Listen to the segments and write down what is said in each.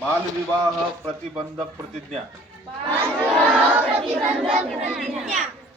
बालविवाह प्रतिबंधक प्रतिज्ञा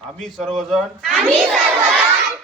आम्ही सर्वजण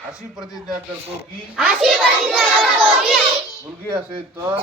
अशी प्रतिज्ञा करतो की मुलगी असेल तर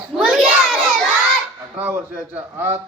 18 वर्षाच्या आत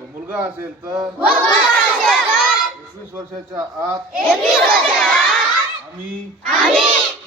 व मुलगा असेल तर 21 वर्षाच्या आत आम्ही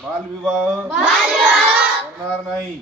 बालविवाह करणार नाही.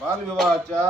बालविवाहाच्या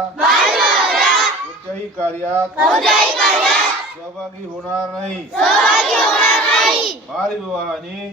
कोणत्याही कार्यात सहभागी होणार नाही. बालविवाहाने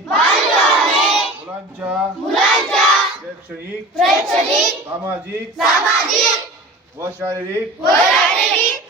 मुलांच्या शैक्षणिक सामाजिक व शारीरिक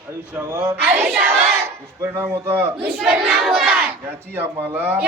आयुष्यावर दुष्परिणाम होतात. याची आम्हाला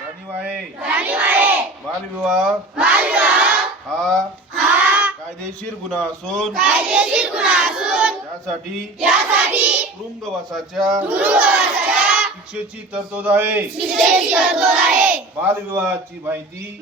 जाणीव आहे. बालविवाह हा कायदेशीर गुन्हा असून त्यासाठी तुरुंगवासाच्या शिक्षेची तरतूद आहे. बालविवाहाची माहिती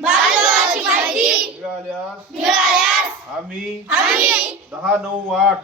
मिळाल्यास आम्ही 1098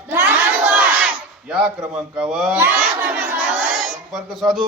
या क्रमांकावर संपर्क साधू.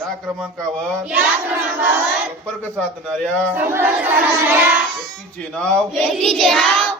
या क्रमांकावर संपर्क साधणाऱ्या व्यक्तीचे नाव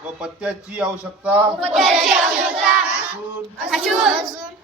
व पत्त्याची आवश्यकता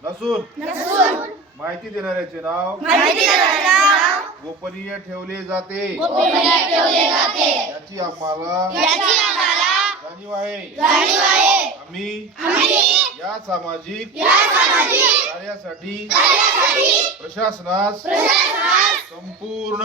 नसून माहिती देणाऱ्याचे नाव गोपनीय ठेवले जाते. याची आम्हाला जाणीव आहे. आम्ही या सामाजिक कार्यासाठी प्रशासनास संपूर्ण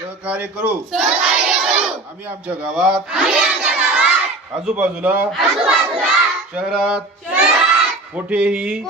सहकार्य करू. आम्ही आमच्या गावात आजूबाजूला शहरात कुठेही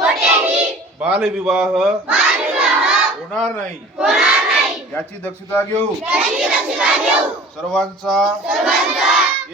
बालविवाह होणार नाही याची दक्षता घेऊ. सर्वांचा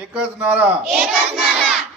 एकच नारा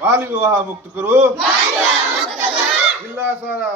बालविवाह मुक्त करू. जिल्हा सारा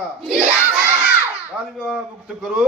बालविवाह मुक्त करू.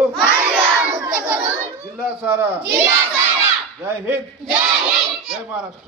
जिल्हा सारा. जय हिंद. जय महाराष्ट्र.